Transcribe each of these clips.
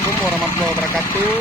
Assalamualaikum warahmatullahi wabarakatuh.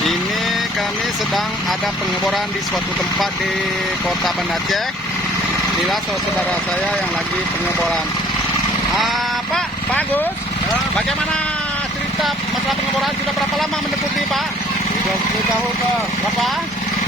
Ini kami sedang ada pengeboran di suatu tempat di Kota Banda Aceh. Inilah saudara saya yang lagi pengeboran. Pak, bagus. Bagaimana cerita masalah pengeboran? Sudah berapa lama mendekati, Pak? 30 tahun, Pak. Berapa?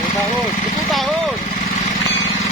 10 tahun. 10 tahun.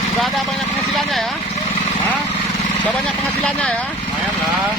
Sudah ada banyak penghasilannya ya? Hah? Sudah banyak penghasilannya ya? Lumayan lah.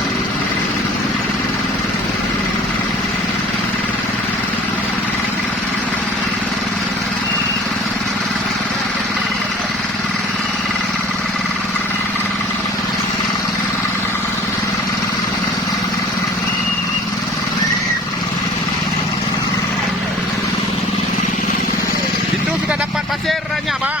Sudah dapat pasirnya, Pak?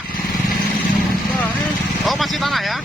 Oh, masih tanah ya?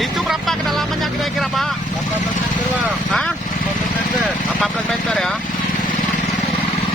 Itu berapa kedalamannya kira-kira, Pak? 18 meter, Pak. Hah? 18 meter. 18 meter ya?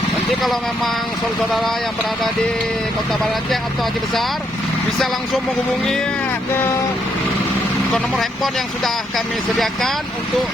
Nanti kalau memang saudara yang berada di Kota Banda Aceh atau Aceh Besar, bisa langsung menghubungi ke nomor handphone yang sudah kami sediakan untuk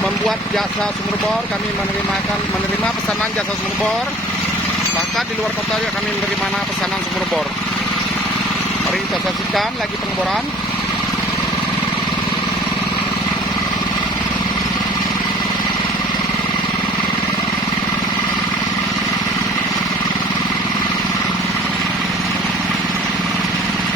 membuat jasa sumur bor. Kami menerima pesanan jasa sumur bor. Bahkan di luar kota juga kami menerima pesanan sumur bor. Mari kita saksikan lagi pengeboran.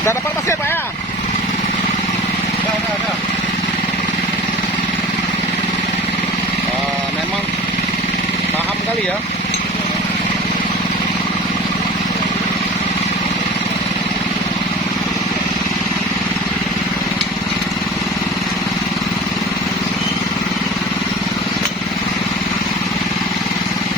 Sudah dapat pasir, Pak ya? Ada. Memang paham kali ya.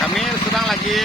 Kami sedang lagi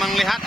melihat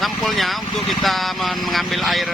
sampulnya untuk kita mengambil air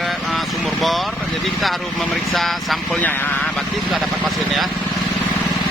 sumur bor. Jadi kita harus memeriksa sampulnya ya. Berarti sudah dapat pasirnya ya.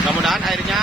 Mudah-mudahan airnya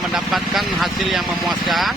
mendapatkan hasil yang memuaskan.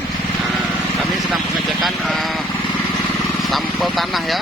Kami sedang pengecekan sampel tanah ya.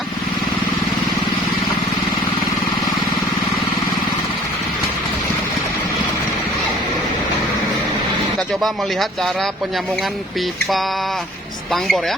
Kita coba melihat cara penyambungan pipa stangbor ya.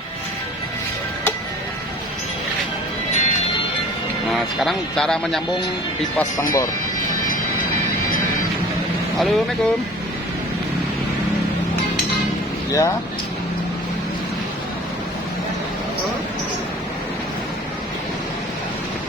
Nah, sekarang cara menyambung pipa stangbor. Halo, Assalamualaikum. Ya.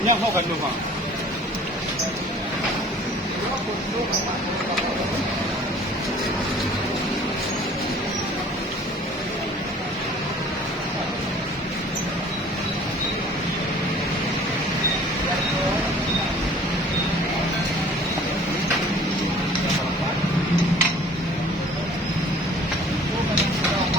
Ini mau kan lu, Pak?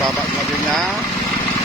sahabat selanjutnya.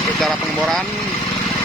Untuk cara pengeboran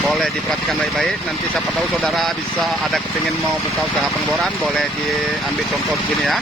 boleh diperhatikan baik-baik. Nanti siapa tahu saudara bisa ada kepingin mau buka usaha pengeboran, boleh diambil contoh di sini ya.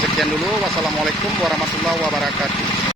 Sekian dulu, wassalamualaikum warahmatullahi wabarakatuh.